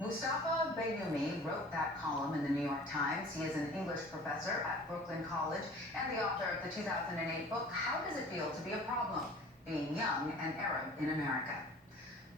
Mustafa Bayoumi wrote that column in the New York Times. He is an English professor at Brooklyn College and the author of the 2008 book, How Does It Feel to Be a Problem? Being Young and Arab in America.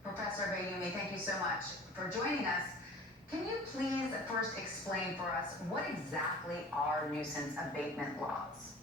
Professor Bayoumi, thank you so much for joining us. Can you please first explain for us what exactly are nuisance abatement laws?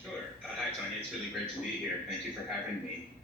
Sure. Hi, Tanya. It's really great to be here. Thank you for having me.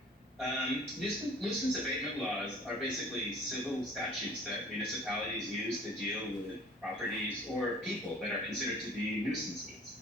Nuisance abatement laws are basically civil statutes that municipalities use to deal with properties or people that are considered to be nuisances.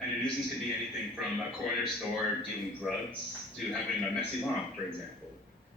And a nuisance could be anything from a corner store dealing drugs to having a messy lawn, for example.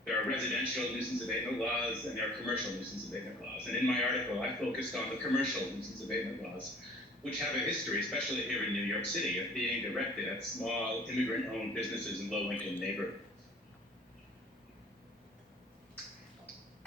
There are residential nuisance abatement laws and there are commercial nuisance abatement laws. And in my article, I focused on the commercial nuisance abatement laws, which have a history, especially here in New York City, of being directed at small immigrant-owned businesses in low-income neighborhoods.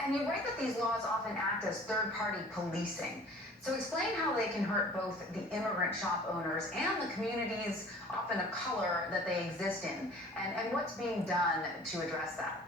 And you write that these laws often act as third-party policing. So explain how they can hurt both the immigrant shop owners and the communities, often of color, that they exist in, and what's being done to address that.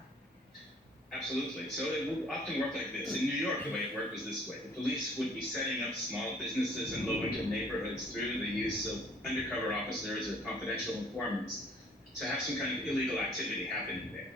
Absolutely. So it would often work like this. In New York, the way it worked was this way. The police would be setting up small businesses in low-income neighborhoods through the use of undercover officers or confidential informants to have some kind of illegal activity happening there.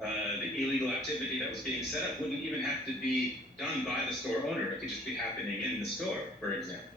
The illegal activity that was being set up wouldn't even have to be done by the store owner. It could just be happening in the store, for example.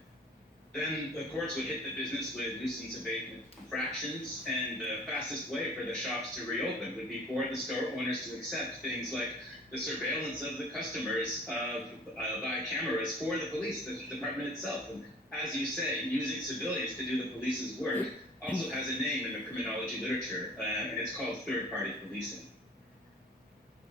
Then the courts would hit the business with nuisance abatement infractions, and the fastest way for the shops to reopen would be for the store owners to accept things like the surveillance of the customers by cameras for the police, the department itself. And as you say, using civilians to do the police's work also has a name in the criminology literature, and it's called third-party policing.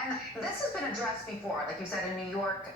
And this has been addressed before. Like you said, in New York,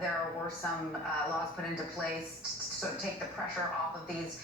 there were some laws put into place to sort of take the pressure off of these,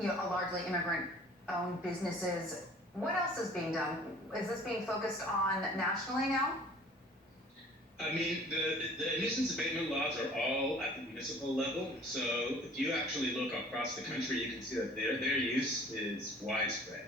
largely immigrant-owned businesses. What else is being done? Is this being focused on nationally now? I mean, the nuisance abatement laws are all at the municipal level. So if you actually look across the country, you can see that their use is widespread.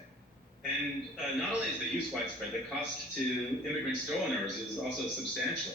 And not only is the use widespread, the cost to immigrant store owners is also substantial.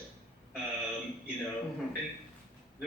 And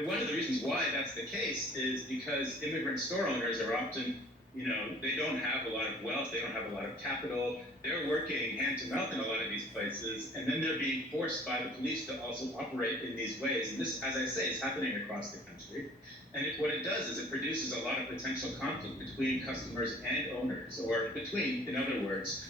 one of the reasons why that's the case is because immigrant store owners are often, they don't have a lot of wealth, they don't have a lot of capital, they're working hand to mouth in a lot of these places, and then they're being forced by the police to also operate in these ways. And this, as I say, is happening across the country. And what it does is it produces a lot of potential conflict between customers and owners, or between, in other words,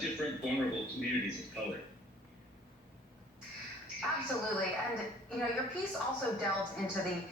different vulnerable communities of color. Absolutely. And, your piece also delves into the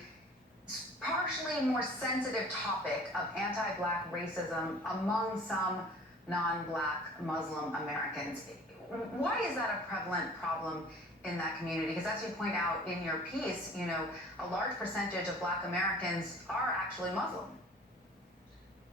partially more sensitive topic of anti-Black racism among some non-Black Muslim Americans. Why is that a prevalent problem in that community? Because as you point out in your piece, a large percentage of Black Americans are actually Muslim.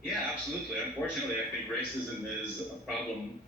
Yeah, absolutely. Unfortunately, I think racism is a problem,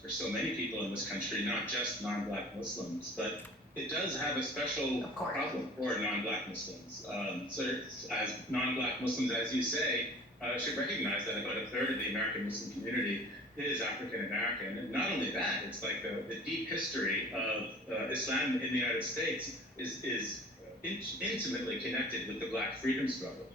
for so many people in this country, not just non-Black Muslims, but it does have a special problem for non-Black Muslims. So as non-Black Muslims, as you say, should recognize that about a third of the American Muslim community is African American. And not only that, it's like the deep history of Islam in the United States is intimately connected with the Black freedom struggle.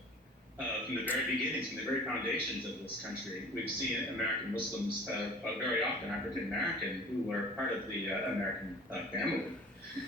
From the very beginnings, from the very foundations of this country, we've seen American Muslims, very often African American, who were part of the American family.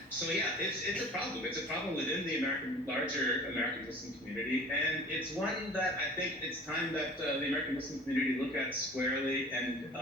So yeah, it's a problem. It's a problem within the larger American Muslim community, and it's one that I think it's time that the American Muslim community look at squarely and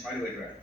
try to address.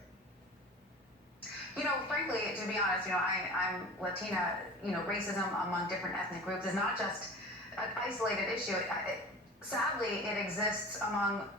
Frankly, to be honest, I'm Latina. Racism among different ethnic groups is not just an isolated issue. Sadly, it exists among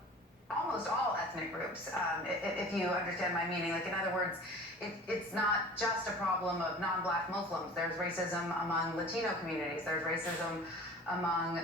almost all ethnic groups, if you understand my meaning. Like, in other words, it's not just a problem of non-Black Muslims. There's racism among Latino communities. There's racism among,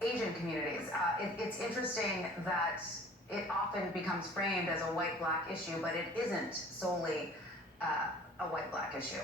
Asian communities. It's interesting that it often becomes framed as a white-Black issue, but it isn't solely a white-Black issue.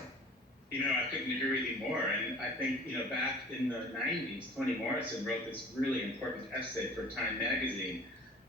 I couldn't agree with you more. And I think, back in the 90s, Toni Morrison wrote this really important essay for Time magazine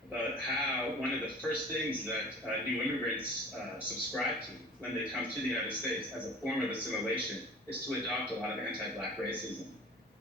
about how one of the first things that new immigrants subscribe to when they come to the United States as a form of assimilation is to adopt a lot of anti-Black racism.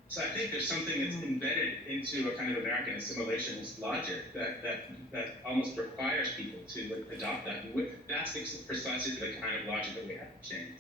So I think there's something that's embedded into a kind of American assimilationist logic that almost requires people to adopt that. And that's precisely the kind of logic that we have to change.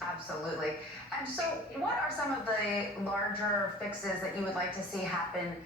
Absolutely. And so what are some of the larger fixes that you would like to see happen,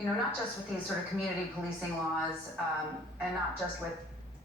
not just with these sort of community policing laws, and not just with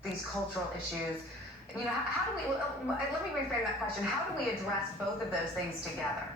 these cultural issues? How do we, let me reframe that question. How do we address both of those things together?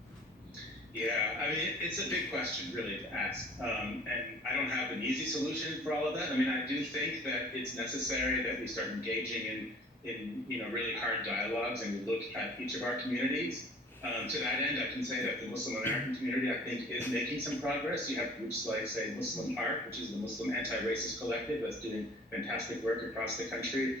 Yeah, I mean, it's a big question, really, to ask. And I don't have an easy solution for all of that. I mean, I do think that it's necessary that we start engaging in really hard dialogues and we look at each of our communities. To that end, I can say that the Muslim American community, I think, is making some progress. You have groups like, say, Muslim Heart, which is the Muslim Anti-Racist Collective that's doing fantastic work across the country.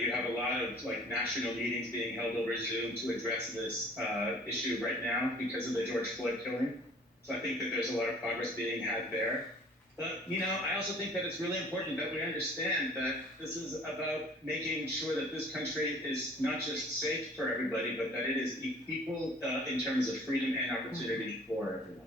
You have a lot of national meetings being held over Zoom to address this issue right now because of the George Floyd killing. So I think that there's a lot of progress being had there. But, I also think that it's really important that we understand that this is about making sure that this country is not just safe for everybody, but that it is equal in terms of freedom and opportunity for everyone.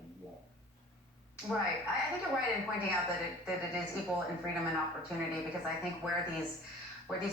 Right. I think you're right in pointing out that it is equal in freedom and opportunity, because I think where these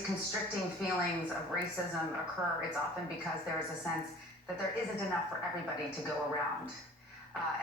constricting feelings of racism occur, it's often because there is a sense that there isn't enough for everybody to go around.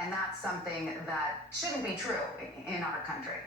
And that's something that shouldn't be true in our country.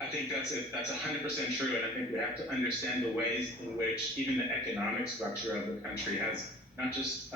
I think that's 100% true, and I think we have to understand the ways in which even the economic structure of the country has not just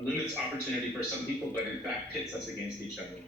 limits opportunity for some people, but in fact pits us against each other.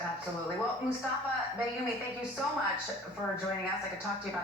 Absolutely. Well, Mustafa Bayoumi, thank you so much for joining us. I could talk to you about